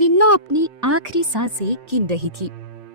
विमला अपनी आखिरी सांसें गिन रही थी।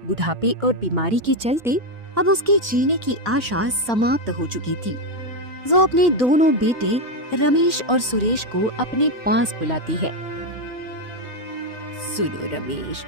बुढ़ापे और बीमारी के चलते अब उसके जीने की आशा समाप्त हो चुकी थी। वो अपने दोनों बेटे रमेश और सुरेश को अपने पास बुलाती है। सुनो रमेश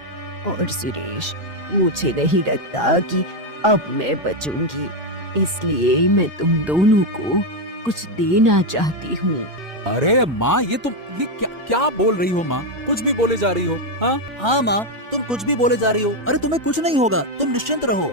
और सुरेश, मुझे नहीं लगता कि अब मैं बचूंगी, इसलिए मैं तुम दोनों को कुछ देना चाहती हूँ। अरे माँ, ये क्या क्या बोल रही हो माँ? कुछ भी बोले जा रही हो। हाँ माँ, तुम कुछ भी बोले जा रही हो। अरे तुम्हें कुछ नहीं होगा, तुम निश्चिंत रहो।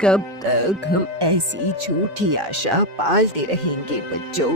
कब तक हम ऐसी झूठी आशा पालते रहेंगे बच्चों?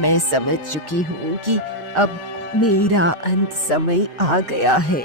मैं समझ चुकी हूँ कि अब मेरा अंत समय आ गया है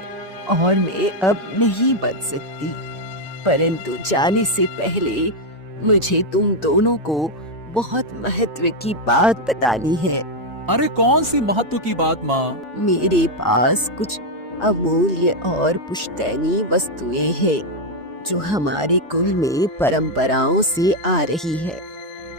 और मैं अब नहीं बच सकती। परंतु जाने से पहले मुझे तुम दोनों को बहुत महत्व की बात बतानी है। अरे कौन सी महत्व की बात माँ? मेरे पास कुछ अमूल्य और पुश्तैनी वस्तुएं हैं जो हमारे कुल में परंपराओं से आ रही है।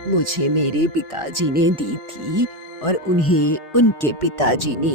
मुझे मेरे पिताजी ने दी थी और उन्हें उनके पिताजी ने।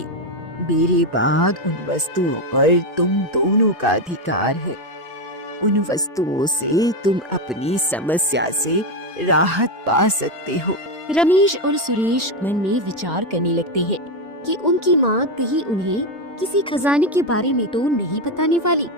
मेरे बाद उन वस्तुओं पर तुम दोनों का अधिकार है। उन वस्तुओं से तुम अपनी समस्या से राहत पा सकते हो। रमेश और सुरेश मन में विचार करने लगते हैं कि उनकी माँ कहीं उन्हें किसी खजाने के बारे में तो नहीं बताने वाली,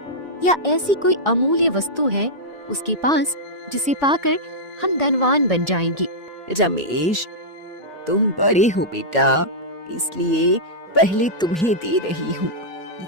या ऐसी कोई अमूल्य वस्तु है उसके पास जिसे पाकर हम धनवान बन जाएंगे। रमेश, तुम बड़े हो बेटा, इसलिए पहले तुम्हें दे रही हूँ।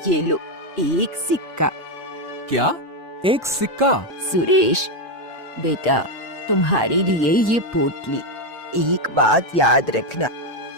ये लो, एक सिक्का। क्या? एक सिक्का? सुरेश बेटा, तुम्हारे लिए ये पोटली। एक बात याद रखना,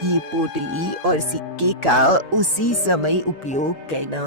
ये पोटली और सिक्के का उसी समय उपयोग करना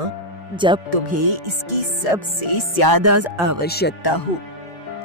जब तुम्हें इसकी सबसे ज्यादा आवश्यकता हो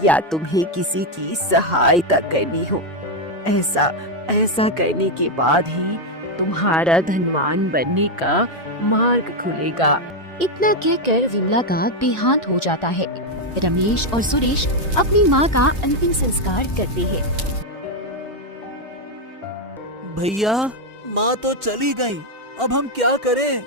या तुम्हें किसी की सहायता करनी हो। ऐसा करने के बाद ही तुम्हारा धनवान बनने का मार्ग खुलेगा। इतना कहकर विमला का देहांत हो जाता है। रमेश और सुरेश अपनी माँ का अंतिम संस्कार करते हैं। भैया, माँ तो चली गई, अब हम क्या करें?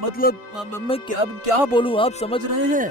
मतलब मैं क्या बोलूं, आप समझ रहे हैं?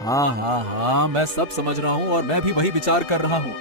हाँ, मैं सब समझ रहा हूँ और मैं भी वही विचार कर रहा हूँ।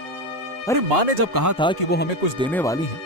अरे माँ ने जब कहा था कि वो हमें कुछ देने वाली है,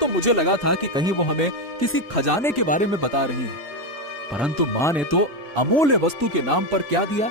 तो मुझे लगा था कि कहीं वो हमें किसी खजाने के बारे में बता रही है। परंतु माँ ने तो अमूल्य वस्तु के नाम पर क्या दिया?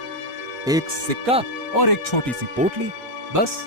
एक सिक्का और एक छोटी सी पोटली, बस।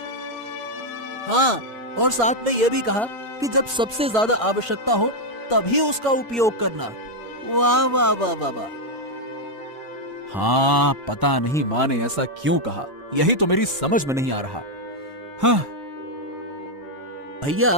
हाँ, और साथ में ये भी कहा कि जब सबसे ज्यादा आवश्यकता हो तभी उसका उपयोग करना। वाह वाह वाह वाह वाह। हाँ, पता नहीं माँ ने ऐसा क्यों कहा, यही तो मेरी समझ में नहीं आ रहा। हाँ भैया,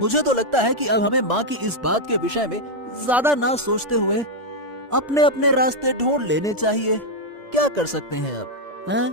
मुझे तो लगता है कि अब हमें माँ की इस बात के विषय में ज्यादा ना सोचते हुए अपने अपने रास्ते ढूंढ लेने चाहिए। क्या कर सकते हैं अब, हैं?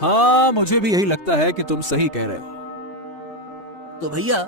हाँ, मुझे भी यही लगता है कि तुम सही कह रहे हो। तो भैया,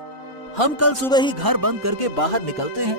हम कल सुबह ही घर बंद करके बाहर निकलते हैं।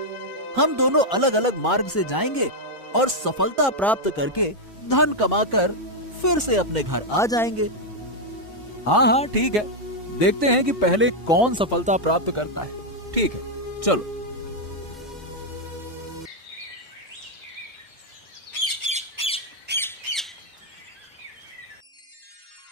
हम दोनों अलग अलग मार्ग से जाएंगे और सफलता प्राप्त करके धन कमाकर फिर से अपने घर आ जाएंगे। हाँ, ठीक है, देखते हैं कि पहले कौन सफलता प्राप्त करता है। ठीक है, चलो।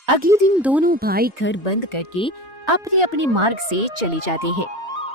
अगले दिन दोनों भाई घर बंद करके अपने अपने मार्ग से चले जाते हैं।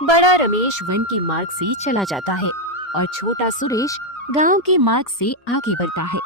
बड़ा रमेश वन के मार्ग से चला जाता है और छोटा सुरेश गांव के मार्ग से आगे बढ़ता है।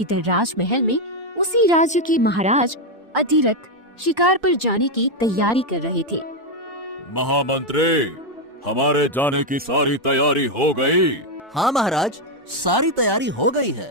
इधर राजमहल में उसी राज्य के महाराज अधिरथ शिकार पर जाने की तैयारी कर रहे थे। महामंत्री, हमारे जाने की सारी तैयारी हो गई? हाँ महाराज, सारी तैयारी हो गई है।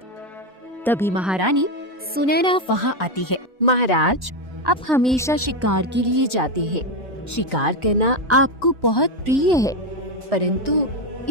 तभी महारानी सुनैना वहाँ आती है। महाराज, आप हमेशा शिकार के लिए जाते हैं। शिकार करना आपको बहुत प्रिय है, परंतु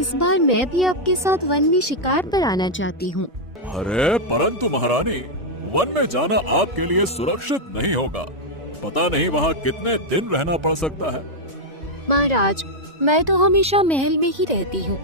इस बार मैं भी आपके साथ वन में शिकार पर आना चाहती हूँ। अरे परंतु महारानी, वन में जाना आपके लिए सुरक्षित नहीं होगा। पता नहीं वहाँ कितने दिन रहना पड़ सकता है। महाराज, मैं तो हमेशा महल में ही रहती हूँ।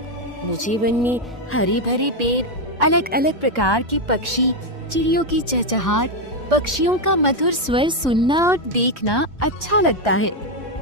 मुझे वन में हरे भरे पेड़, अलग अलग प्रकार के पक्षी, चिड़ियों की चहचहाट, पक्षियों का मधुर स्वर सुनना और देखना अच्छा लगता है।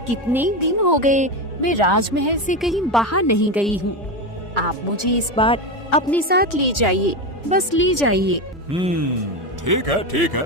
कितने दिन हो गए मैं राजमहल से कहीं बाहर नहीं गई हूँ। आप मुझे इस बार अपने साथ ले जाइए। बस ले जाइए। ठीक है।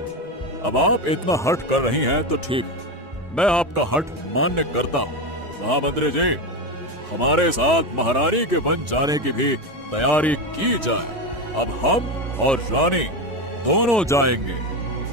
अब आप इतना हट कर रही हैं तो ठीक है, मैं आपका हट मान्य करता हूँ। महामंत्री जी, हमारे साथ महारानी के वन जाने की भी तैयारी की जाए। अब हम और रानी दोनों जाएंगे,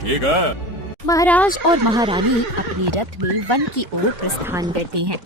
ठीक है? महाराज और महारानी अपने रथ में वन की ओर प्रस्थान करते हैं।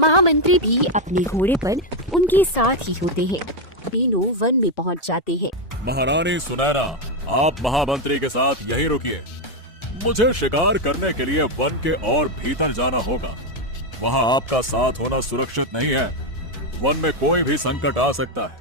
महामंत्री भी अपने घोड़े पर उनके साथ ही होते हैं। तीनों वन में पहुंच जाते हैं। महारानी सुनैना, आप महामंत्री के साथ यहीं रुकिए। मुझे शिकार करने के लिए वन के और भीतर जाना होगा। वहाँ आपका साथ होना सुरक्षित नहीं है। वन में कोई भी संकट आ सकता है।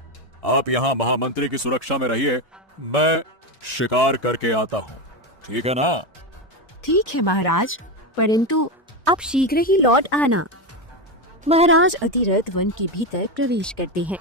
आप यहाँ महामंत्री की सुरक्षा में रहिए, मैं शिकार करके आता हूँ, ठीक है ना? ठीक है महाराज, परंतु अब शीघ्र ही लौट आना। महाराज अतिरथ वन के भीतर प्रवेश करते हैं।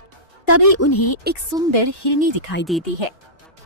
तभी उन्हें एक सुंदर हिरनी दिखाई देती है।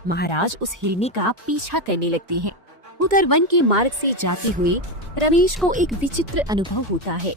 महाराज उस हिरनी का पीछा करने लगते हैं। उधर वन के मार्ग से जाते हुए रमेश को एक विचित्र अनुभव होता है।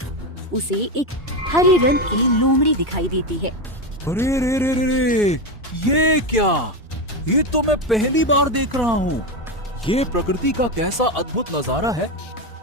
उसे एक हरे रंग की लोमड़ी दिखाई देती है। अरे रे रे रे रे, ये क्या? ये तो मैं पहली बार देख रहा हूँ। ये प्रकृति का कैसा अद्भुत नजारा है।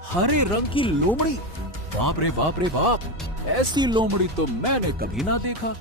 हरे रंग की लोमड़ी, बाप रे बाप रे बाप, ऐसी लोमड़ी तो मैंने कभी ना देखा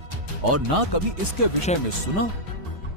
और ना कभी इसके विषय में सुना।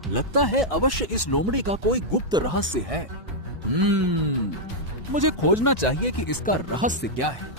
लगता है अवश्य इस लोमड़ी का कोई गुप्त रहस्य है। मुझे खोजना चाहिए कि इसका रहस्य क्या है।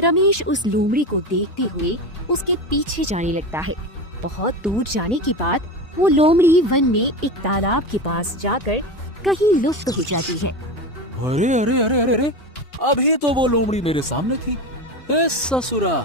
रमेश उस लोमड़ी को देखते हुए उसके पीछे जाने लगता है। बहुत दूर जाने के बाद वो लोमड़ी वन में एक तालाब के पास जाकर कहीं लुप्त हो जाती है। अरे अरे अरे अरे अरे, अभी तो वो लोमड़ी मेरे सामने थी। ए ससुरा,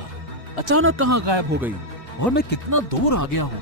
अचानक कहाँ गायब हो गई और मैं कितना दूर आ गया हूँ।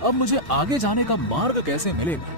अब मुझे आगे जाने का मार्ग कैसे मिलेगा?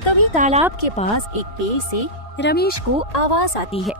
तभी तालाब के पास एक पेड़ से रमेश को आवाज आती है।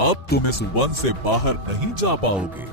अब तुम इस वन से बाहर नहीं जा पाओगे।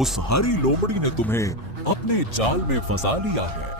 उस हरी लोमड़ी ने तुम्हें अपने जाल में फंसा लिया है।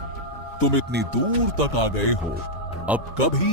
तुम इतनी दूर तक आ गए हो, अब कभी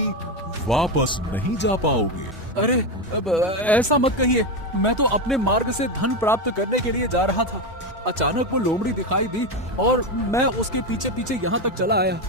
वापस नहीं जा पाओगे। अरे अब ऐसा मत कहिए, मैं तो अपने मार्ग से धन प्राप्त करने के लिए जा रहा था। अचानक वो लोमड़ी दिखाई दी और मैं उसके पीछे पीछे यहाँ तक चला आया।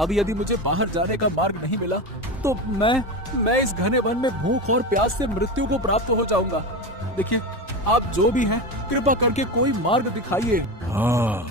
अब यदि मुझे बाहर जाने का मार्ग नहीं मिला तो मैं इस घने वन में भूख और प्यास से मृत्यु को प्राप्त हो जाऊंगा। देखिए, आप जो भी हैं, कृपा करके कोई मार्ग दिखाइए। हाँ,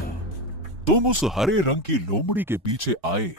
तुम उस हरे रंग की लोमड़ी के पीछे आए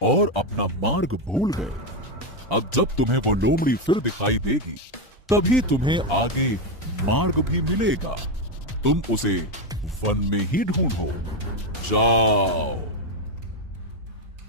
और अपना मार्ग भूल गए। अब जब तुम्हें वो लोमड़ी फिर दिखाई देगी, तभी तुम्हें आगे मार्ग भी मिलेगा। तुम उसे वन में ही ढूंढो। जाओ।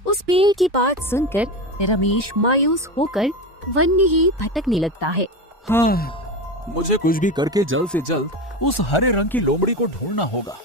उस पेड़ की बात सुनकर रमेश मायूस होकर वन में ही भटकने लगता है। हाँ, मुझे कुछ भी करके जल्द से जल्द उस हरे रंग की लोमड़ी को ढूंढना होगा,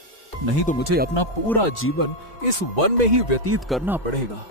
नहीं तो मुझे अपना पूरा जीवन इस वन में ही व्यतीत करना पड़ेगा।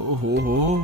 ओहो।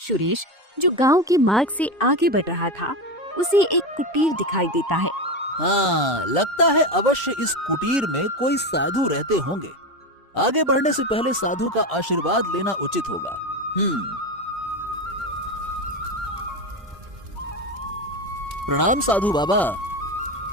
सुरेश, जो गांव के मार्ग से आगे बढ़ रहा था, उसे एक कुटीर दिखाई देता है। हाँ, लगता है अवश्य इस कुटीर में कोई साधु रहते होंगे। आगे बढ़ने से पहले साधु का आशीर्वाद लेना उचित होगा। प्रणाम साधु बाबा।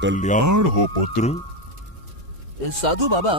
कल्याण हो पुत्र। साधु बाबा,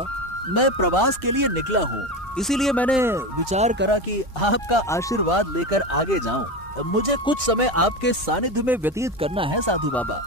मैं प्रवास के लिए निकला हूँ, इसीलिए मैंने विचार करा कि आपका आशीर्वाद लेकर आगे जाऊं। मुझे कुछ समय आपके सानिध्य में व्यतीत करना है साधु बाबा।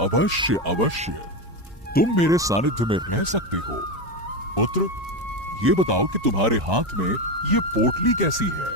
अवश्य अवश्य, तुम मेरे सानिध्य में रह सकते हो। पुत्र, ये बताओ कि तुम्हारे हाथ में ये पोटली कैसी है?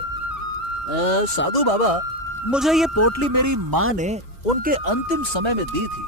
साधु बाबा, मुझे ये पोटली मेरी माँ ने उनके अंतिम समय में दी थी।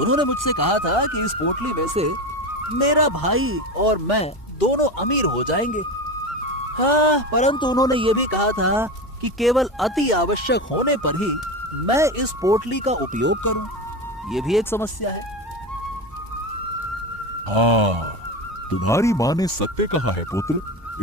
उन्होंने मुझसे कहा था कि इस पोटली में से मेरा भाई और मैं दोनों अमीर हो जाएंगे। हाँ, परंतु उन्होंने ये भी कहा था कि केवल अति आवश्यक होने पर ही मैं इस पोटली का उपयोग करूं। ये भी एक समस्या है। हाँ, तुम्हारी माँ ने सत्य कहा है पुत्र।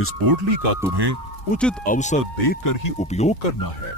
इस पोटली का तुम्हें उचित अवसर देखकर ही उपयोग करना है,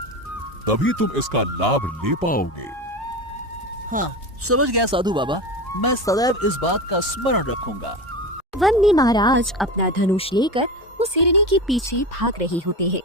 तभी तुम इसका लाभ ले पाओगे। हाँ, समझ गया साधु बाबा। मैं सदैव इस बात का स्मरण रखूंगा। वन में महाराज अपना धनुष लेकर उस हिरनी के पीछे भाग रहे होते हैं।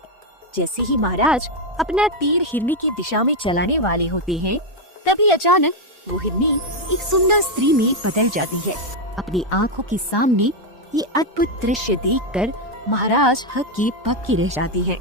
जैसे ही महाराज अपना तीर हिरनी की दिशा में चलाने वाले होते हैं, तभी अचानक वो हिरनी एक सुंदर स्त्री में बदल जाती है अपनी आंखों के सामने ये अद्भुत दृश्य देखकर महाराज हक्के बक्के रह जाते हैं।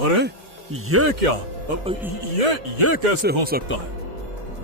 अरे ये क्या? ये कैसे हो सकता है?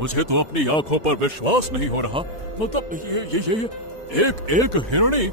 मुझे तो अपनी आंखों पर विश्वास नहीं हो रहा। मतलब ये एक हिरणी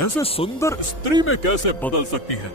ऐसे सुंदर स्त्री में कैसे बदल सकती है?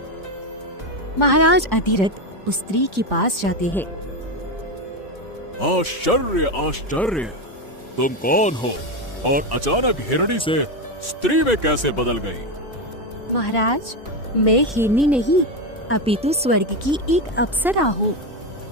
महाराज अतिरथ उस स्त्री के पास जाते हैं। आश्चर्य आश्चर्य, तुम कौन हो और अचानक हिरणी से स्त्री में कैसे बदल गई? महाराज, मैं हिरनी नहीं अपितु स्वर्ग की एक अप्सरा हूँ।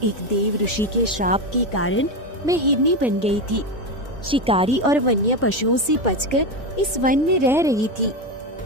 एक देव ऋषि के श्राप के कारण मैं हिरनी बन गई थी। शिकारी और वन्य पशुओं से बचकर इस वन में रह रही थी।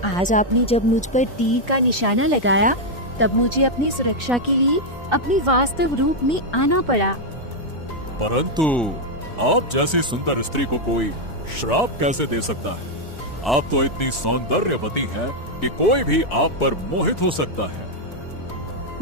आज आपने जब मुझ पर तीर का निशाना लगाया तब मुझे अपनी सुरक्षा के लिए अपने वास्तव रूप में आना पड़ा। परंतु आप जैसी सुंदर स्त्री को कोई श्राप कैसे दे सकता है? आप तो इतनी सौंदर्यवती हैं कि कोई भी आप पर मोहित हो सकता है।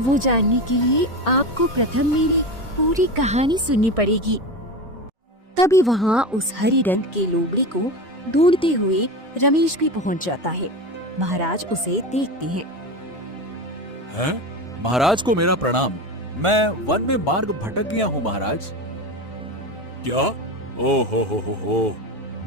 वो जानने के लिए आपको प्रथम मेरी पूरी कहानी सुननी पड़ेगी। तभी वहाँ उस हरे रंग के लोमड़ी को ढूंढते हुए रमेश भी पहुँच जाता है। महाराज उसे देखते हैं। महाराज को मेरा प्रणाम। मैं वन में मार्ग भटक गया हूँ महाराज। क्या? ओहो हो,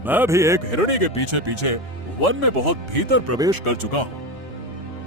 मैं भी एक हिरणी के पीछे पीछे वन में बहुत भीतर प्रवेश कर चुका हूँ।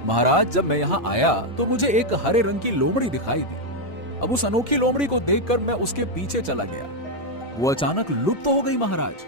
महाराज, जब मैं यहाँ आया तो मुझे एक हरे रंग की लोमड़ी दिखाई दी। अब उस अनोखी लोमड़ी को देखकर मैं उसके पीछे चला गया। वो अचानक लुप्त हो गई महाराज।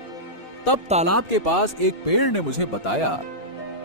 तब तालाब के पास एक पेड़ ने मुझे बताया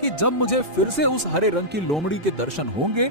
कि जब मुझे फिर से उस हरे रंग की लोमड़ी के दर्शन होंगे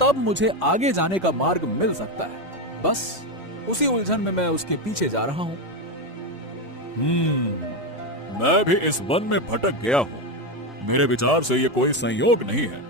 तब मुझे आगे जाने का मार्ग मिल सकता है। बस उसी उलझन में मैं उसके पीछे जा रहा हूँ। मैं भी इस वन में भटक गया हूँ। मेरे विचार से ये कोई संयोग नहीं है।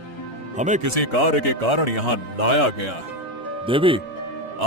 हमें किसी कार्य के कारण यहाँ लाया गया है। देवी,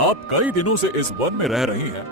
आप कई दिनों से इस वन में रह रही हैं।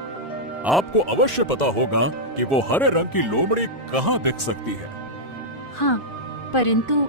आपको अवश्य पता होगा कि वो हरे रंग की लोमड़ी कहाँ दिख सकती है। हाँ, परंतु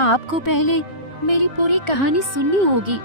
आपको पहले मेरी पूरी कहानी सुननी होगी।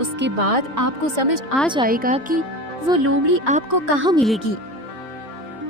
उसके बाद आपको समझ आ जाएगा कि वो लोमड़ी आपको कहाँ मिलेगी।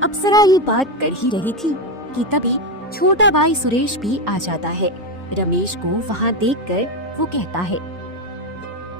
अप्सरा ये बात कर ही रही थी कि तभी छोटा भाई सुरेश भी आ जाता है। रमेश को वहाँ देखकर वो कहता है,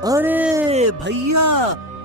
अरे भैया,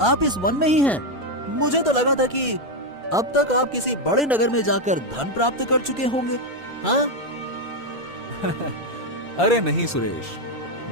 आप इस वन में ही हैं। मुझे तो लगा था कि अब तक आप किसी बड़े नगर में जाकर धन प्राप्त कर चुके होंगे। हाँ? अरे नहीं सुरेश,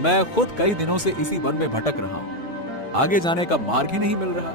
मैं खुद कई दिनों से इसी वन में भटक रहा हूँ। आगे जाने का मार्ग ही नहीं मिल रहा।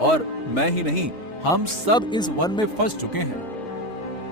और मैं ही नहीं, हम सब इस वन में फंस चुके हैं।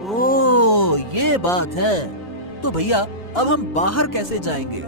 ओह, ये बात है। तो भैया, अब हम बाहर कैसे जाएंगे?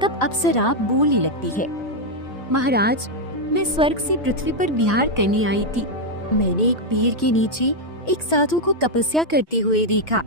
तब अप्सरा बोलने लगती है, महाराज, मैं स्वर्ग से पृथ्वी पर विहार करने आई थी। मैंने एक पेड़ के नीचे एक साधु को तपस्या करते हुए देखा।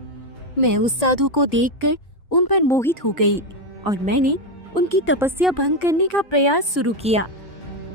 मैं उस साधु को देखकर उन पर मोहित हो गई और मैंने उनकी तपस्या भंग करने का प्रयास शुरू किया।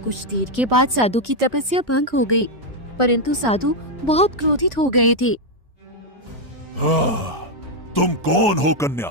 कुछ देर के बाद साधु की तपस्या भंग हो गई, परंतु साधु बहुत क्रोधित हो गए थे। तुम कौन हो कन्या?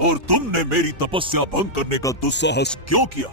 और तुमने मेरी तपस्या भंग करने का दुस्साहस क्यों किया?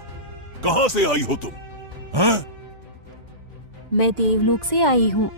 कहाँ से आई हो तुम? हैं? मैं देवलोक से आई हूँ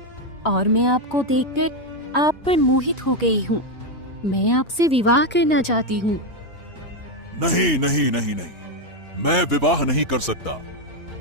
और मैं आपको देखकर आप पर मोहित हो गई हूँ। मैं आपसे विवाह करना चाहती हूँ। नहीं नहीं नहीं नहीं, मैं विवाह नहीं कर सकता।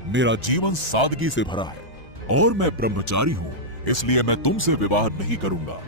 मेरा जीवन सादगी से भरा है और मैं ब्रह्मचारी हूँ, इसलिए मैं तुमसे विवाह नहीं करूंगा।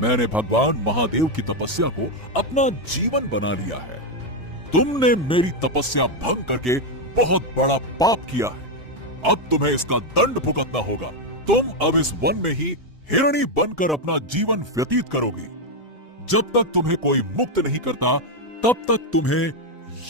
मैंने भगवान महादेव की तपस्या को अपना जीवन बना लिया है। तुमने मेरी तपस्या भंग करके बहुत बड़ा पाप किया है। अब तुम्हें इसका दंड भुगतना होगा। तुम अब इस वन में ही हिरणी बनकर अपना जीवन व्यतीत करोगी। जब तक तुम्हें कोई मुक्त नहीं करता तब तक तुम्हें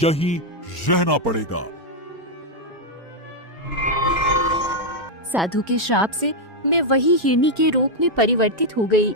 यहीं रहना पड़ेगा। साधु के श्राप से मैं वही हिरनी के रूप में परिवर्तित हो गई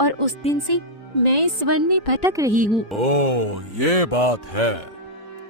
और उस दिन से मैं इस वन में भटक रही हूँ। ओह, ये बात है।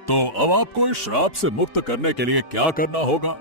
तो अब आपको इस श्राप से मुक्त करने के लिए क्या करना होगा?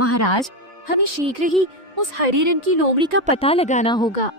महाराज, हमें शीघ्र ही उस हरे रंग की लोमड़ी का पता लगाना होगा।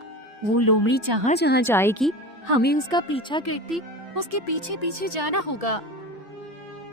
वो लोमड़ी जहाँ जहाँ जाएगी हमें उसका पीछा करते उसके पीछे पीछे जाना होगा।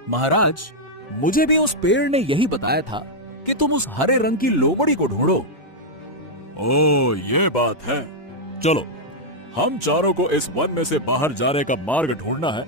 महाराज, मुझे भी उस पेड़ ने यही बताया था कि तुम उस हरे रंग की लोमड़ी को ढूंढो। ओह, ये बात है। चलो, हम चारों को इस वन में से बाहर जाने का मार्ग ढूंढना है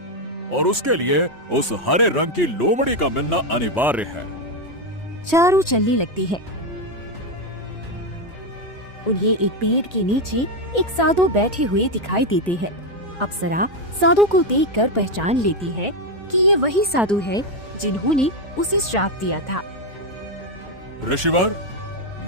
और उसके लिए उस हरे रंग की लोमड़ी का मिलना अनिवार्य है। चारों चलने लगती है। उन्हें एक पेड़ के नीचे एक साधु बैठे हुए दिखाई देते हैं। अप्सरा साधु को देखकर पहचान लेती है कि ये वही साधु है जिन्होंने उसे श्राप दिया था। ऋषिवर,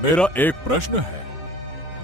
मेरा एक प्रश्न है।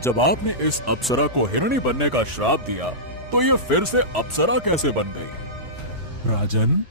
जब आपने इस अप्सरा को हिरणी बनने का श्राप दिया तो ये फिर से अप्सरा कैसे बन गई? राजन,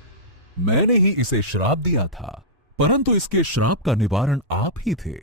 मैंने ही इसे श्राप दिया था, परंतु इसके श्राप का निवारण आप ही थे।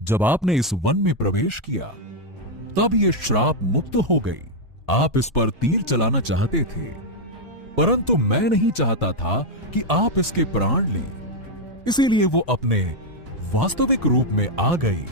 जब आपने इस वन में प्रवेश किया तब ये श्राप मुक्त हो गई। आप इस पर तीर चलाना चाहते थे, परंतु मैं नहीं चाहता था कि आप इसके प्राण लें, इसीलिए वो अपने वास्तविक रूप में आ गई।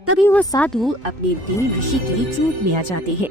तभी वो साधु अपने देव ऋषि की चूक में आ जाते हैं।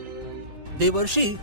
देवर्षि,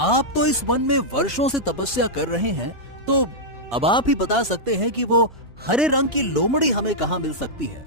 आप तो इस वन में वर्षों से तपस्या कर रहे हैं, तो अब आप ही बता सकते हैं कि वो हरे रंग की लोमड़ी हमें कहाँ मिल सकती है?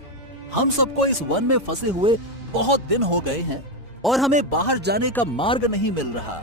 हम सबको इस वन में फंसे हुए बहुत दिन हो गए हैं और हमें बाहर जाने का मार्ग नहीं मिल रहा।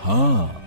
हाँ,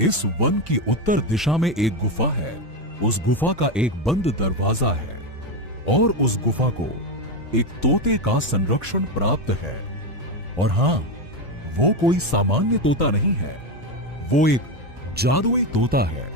इस वन की उत्तर दिशा में एक गुफा है। उस गुफा का एक बंद दरवाजा है और उस गुफा को एक तोते का संरक्षण प्राप्त है। और हाँ, वो कोई सामान्य तोता नहीं है, वो एक जादुई तोता है।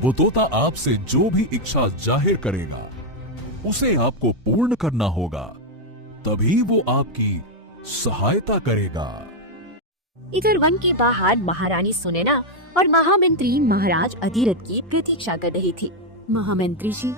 वो तोता आपसे जो भी इच्छा जाहिर करेगा उसे आपको पूर्ण करना होगा, तभी वो आपकी सहायता करेगा। इधर वन के बाहर महारानी सुनैना और महामंत्री महाराज अधिरथ की प्रतीक्षा कर रही थी। महामंत्री जी,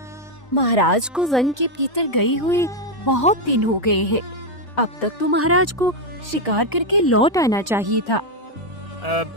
महाराज को वन के भीतर गए हुए बहुत दिन हो गए हैं। अब तक तो महाराज को शिकार करके लौट आना चाहिए था।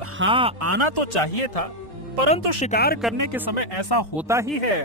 हाँ, आना तो चाहिए था, परंतु शिकार करने के समय ऐसा होता ही है।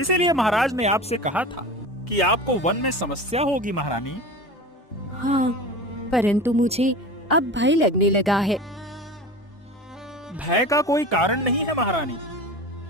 इसीलिए महाराज ने आपसे कहा था कि आपको वन में समस्या होगी महारानी। हाँ, परंतु मुझे अब भय लगने लगा है। भय का कोई कारण नहीं है महारानी।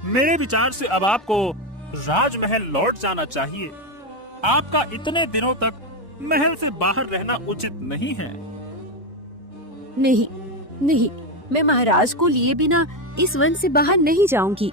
मेरे विचार से अब आपको राजमहल लौट जाना चाहिए। आपका इतने दिनों तक महल से बाहर रहना उचित नहीं है। नहीं, नहीं, मैं महाराज को लिए बिना इस वन से बाहर नहीं जाऊंगी।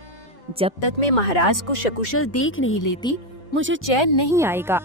जब तक मैं महाराज को सकुशल देख नहीं लेती, मुझे चैन नहीं आएगा।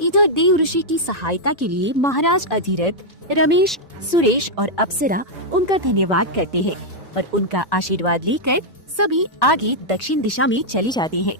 इधर देव ऋषि की सहायता के लिए महाराज अधिरथ, रमेश, सुरेश और अप्सरा उनका धन्यवाद करते हैं और उनका आशीर्वाद लेकर सभी आगे दक्षिण दिशा में चले जाते हैं।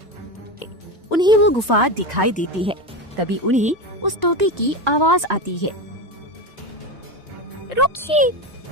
उन्हें वो गुफा दिखाई देती है। तभी उन्हें उस तोते की आवाज आती है।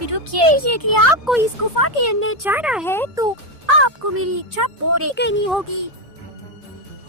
रुकिए, यदि आपको इस गुफा के अंदर जाना है तो आपको मेरी इच्छा पूरी करनी होगी।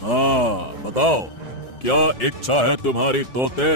हाँ, बताओ, क्या इच्छा है तुम्हारी तोते?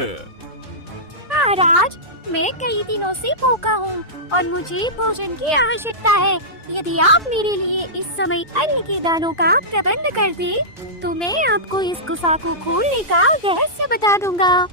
महाराज, मैं कई दिनों से भूखा हूँ और मुझे भोजन की आवश्यकता है। यदि आप मेरे लिए इस समय अन्न के दानों का प्रबंध कर दें, तो मैं आपको इस गुफा को खोलने का रहस्य बता दूंगा।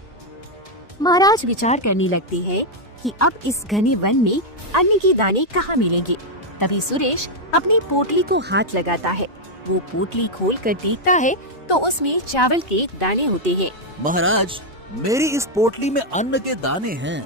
महाराज विचार करने लगते हैं कि अब इस घने वन में अन्न के दाने कहाँ मिलेंगे। तभी सुरेश अपनी पोटली को हाथ लगाता है। वो पोटली खोल कर देखता है तो उसमें चावल के दाने होते हैं। महाराज, मेरी इस पोटली में अन्न के दाने हैं।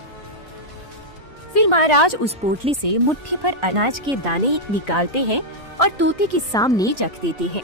फिर महाराज उस पोटली से मुट्ठी भर अनाज के दाने निकालते हैं और तोते के सामने रख देते हैं।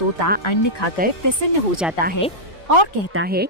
तोता अन्न खाकर प्रसन्न हो जाता है और कहता है,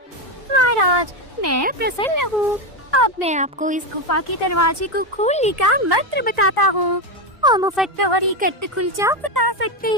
महाराज, मैं प्रसन्न हूँ। अब मैं आपको इस गुफा के दरवाजे को खोलने का मंत्र बताता हूँ। ओम फट्ट हरी कट्ट खुल जा बता सकते।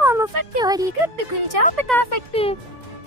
ओम फट्ट हरी कट्ट खुल जा बता सकते।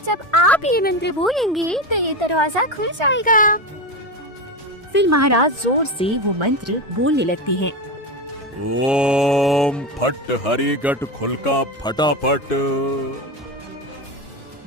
जब आप ये मंत्र बोलेंगे तो ये दरवाजा खुल जाएगा। फिर महाराज जोर से वो मंत्र बोलने लगते हैं। ओम फट हरी गट खुलका फटाफट।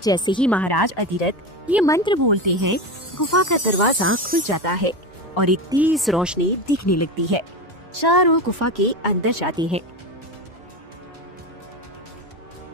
जैसे ही महाराज अधिरथ ये मंत्र बोलते हैं, गुफा का दरवाजा खुल जाता है और एक तेज रोशनी दिखने लगती है। चारों गुफा के अंदर जाते हैं।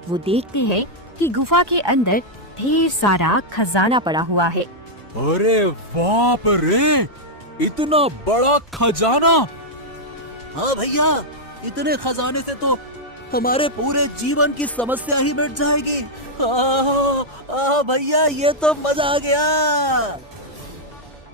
वो देखते हैं कि गुफा के अंदर ढेर सारा खजाना पड़ा हुआ है। अरे बाप रे, इतना बड़ा खजाना! हाँ भैया, इतने खजाने से तो हमारे पूरे जीवन की समस्या ही मिट जाएगी। भैया, ये तो मजा आ गया।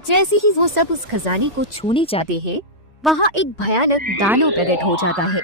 जैसे ही वो सब उस खजाने को छूने जाते हैं, वहाँ एक भयानक दानव प्रकट हो जाता है।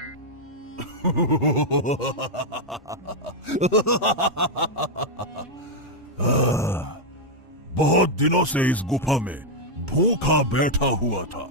बहुत दिनों से इस गुफा में भूखा बैठा हुआ था।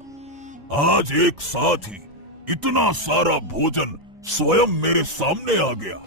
आज एक साथ ही इतना सारा भोजन स्वयं मेरे सामने आ गया।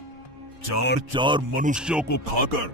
4-4 मनुष्यों को खाकर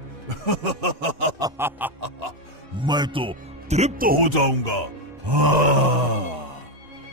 मैं तो तृप्त हो जाऊंगा।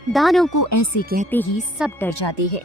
दानव को ऐसे कहते ही सब डर जाते हैं।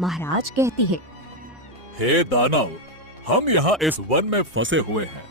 महाराज कहती है, हे दानव, हम यहाँ इस वन में फंसे हुए हैं।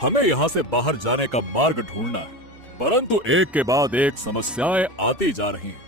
हमें यहाँ से बाहर जाने का मार्ग ढूंढना है, परंतु एक के बाद एक समस्याएं आती जा रही हैं।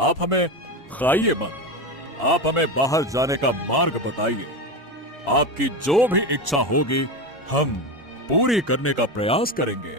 आप हमें खाइए मत, आप हमें बाहर जाने का मार्ग बताइए। आपकी जो भी इच्छा होगी हम पूरी करने का प्रयास करेंगे।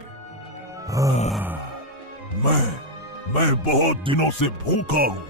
मैं बहुत दिनों से भूखा हूँ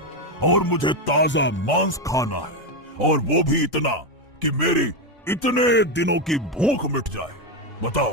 और मुझे ताजा मांस खाना है, और वो भी इतना कि मेरी इतने दिनों की भूख मिट जाए। बताओ,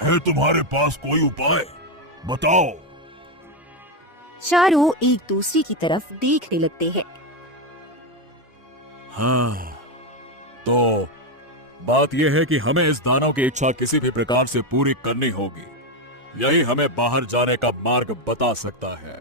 है तुम्हारे पास कोई उपाय? बताओ। चारों एक दूसरे की तरफ देखने लगते हैं। हाँ, तो बात यह है कि हमें इस दानव की इच्छा किसी भी प्रकार से पूरी करनी होगी। यही हमें बाहर जाने का मार्ग बता सकता है।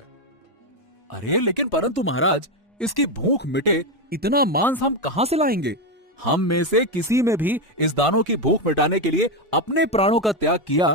अरे लेकिन परंतु महाराज, इसकी भूख मिटे इतना मांस हम कहाँ से लाएंगे? हम में से किसी में भी इस दानव की भूख मिटाने के लिए अपने प्राणों का त्याग किया,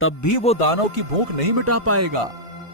तब भी वो दानव की भूख नहीं मिटा पाएगा।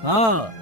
हाँ,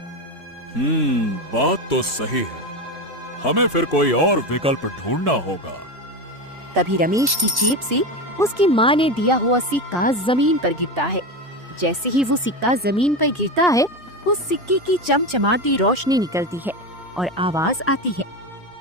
बात तो सही है। हमें फिर कोई और विकल्प ढूंढना होगा। तभी रमेश की जेब से उसकी माँ ने दिया हुआ सिक्का जमीन पर गिरता है। जैसे ही वो सिक्का जमीन पर गिरता है, उस सिक्के की चमचमाती रोशनी निकलती है और आवाज आती है,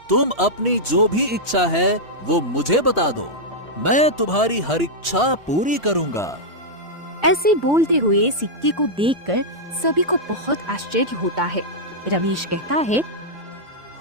तुम अपनी जो भी इच्छा है वो मुझे बता दो, मैं तुम्हारी हर इच्छा पूरी करूंगा। ऐसे बोलते हुए सिक्के को देखकर सभी को बहुत आश्चर्य होता है। रमेश कहता है,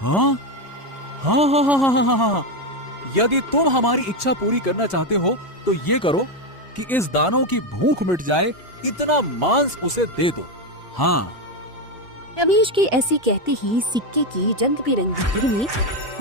हाँ हाँ हाँ हाँ हाँ हाँ हाँ, यदि तुम हमारी इच्छा पूरी करना चाहते हो तो ये करो कि इस दानव की भूख मिट जाए, इतना मांस उसे दे दो। हाँ। रमेश के ऐसे कहते ही सिक्के की रंग बिरंगी किरणें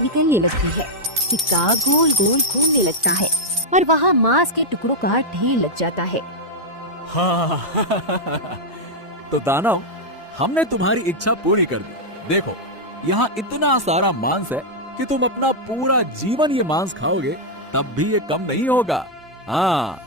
निकलने लगती है। सिक्का गोल गोल घूमने लगता है और वहाँ मांस के टुकड़ों का ढेर लग जाता है। हाँ तो दानव, हमने तुम्हारी इच्छा पूरी कर दी। देखो, यहाँ इतना सारा मांस है कि तुम अपना पूरा जीवन ये मांस खाओगे तब भी ये कम नहीं होगा। हाँ।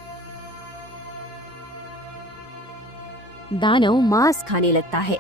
दानव मांस खाने लगता है।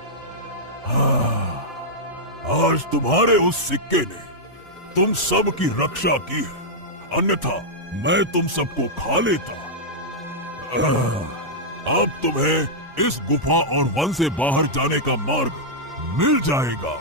आज तुम्हारे उस सिक्के ने तुम सब की रक्षा की है, अन्यथा मैं तुम सबको खा लेता। अब तुम्हें इस गुफा और वन से बाहर जाने का मार्ग मिल जाएगा।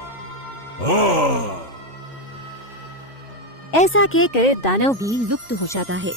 ऐसा कहकर दानव भी लुप्त हो जाता है।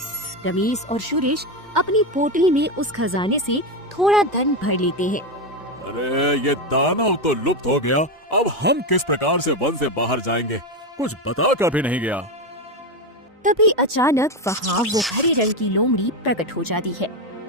रमेश और सुरेश अपनी पोटली में उस खजाने से थोड़ा धन भर लेते हैं। अरे ये दानव तो लुप्त हो गया, अब हम किस प्रकार से वन से बाहर जाएंगे? कुछ बता कर भी नहीं गया। तभी अचानक वहाँ वो हरे रंग की लोमड़ी प्रकट हो जाती है।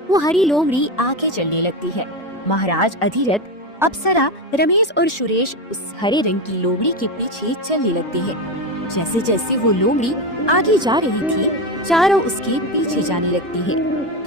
वो हरी लोमड़ी आगे चलने लगती है। महाराज अधिरथ, अप्सरा, रमेश और सुरेश उस हरे रंग की लोमड़ी के पीछे चलने लगते हैं। जैसे जैसे वो लोमड़ी आगे जा रही थी, चारों उसके पीछे जाने लगते हैं।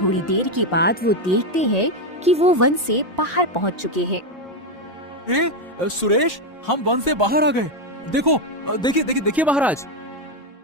थोड़ी देर के बाद वो देखते हैं कि वो वन से बाहर पहुंच चुके हैं। सुरेश, हम वन से बाहर आ गए। देखो, देखिए देखिए देखिए महाराज।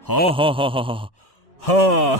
हाँ हाँ हाँ हाँ हाँ हाँ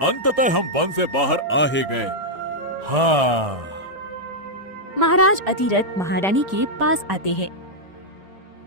अंततः हम वन से बाहर आ ही गए। हाँ। महाराज अधिरथ महारानी के पास आते हैं।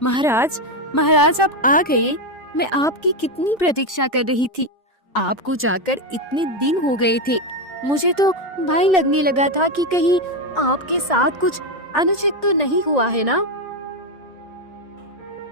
महाराज आप आ गए। मैं आपकी कितनी प्रतीक्षा कर रही थी। आपको जाकर इतने दिन हो गए थे। मुझे तो भय लगने लगा था कि कहीं आपके साथ कुछ अनुचित तो नहीं हुआ है ना?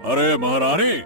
अरे महारानी,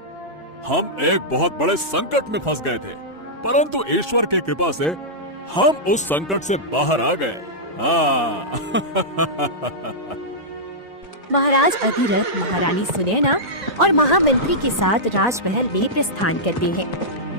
हम एक बहुत बड़े संकट में फंस गए थे, परंतु ईश्वर की कृपा से हम उस संकट से बाहर आ गए। हाँ। महाराज अधिरथ महारानी सुनैना और महामंत्री के साथ राजमहल में प्रस्थान करते हैं।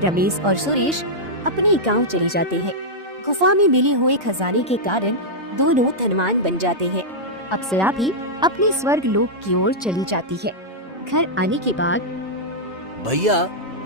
रमेश और सुरेश अपने गांव चले जाते हैं। गुफा में मिले हुए खजाने के कारण दोनों धनवान बन जाते हैं। अप्सरा भी अपने स्वर्ग लोक की ओर चली जाती है। घर आने के बाद भैया,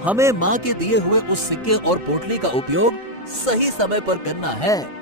हमें माँ के दिए हुए उस सिक्के और पोटली का उपयोग सही समय पर करना है।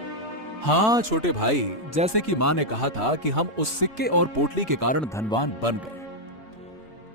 हाँ छोटे भाई, जैसे कि माँ ने कहा था कि हम उस सिक्के और पोटली के कारण धनवान बन गए।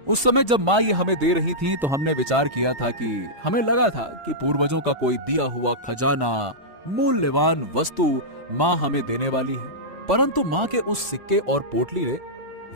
उस समय जब माँ ये हमें दे रही थी तो हमने विचार किया था कि हमें लगा था कि पूर्वजों का कोई दिया हुआ खजाना, मूल्यवान वस्तु माँ हमें देने वाली है। परंतु माँ के उस सिक्के और पोटली ने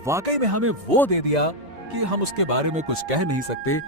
वाकई में हमें वो दे दिया कि हम उसके बारे में कुछ कह नहीं सकते।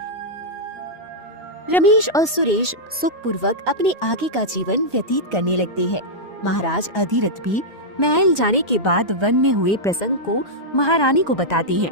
रमेश और सुरेश सुखपूर्वक अपने आगे का जीवन व्यतीत करने लगते हैं। महाराज अधिरथ भी महल जाने के बाद वन में हुए प्रसंग को महारानी को बताती है।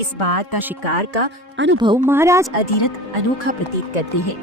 इस बात का शिकार का अनुभव महाराज अधिरथ अनोखा प्रतीत करते हैं।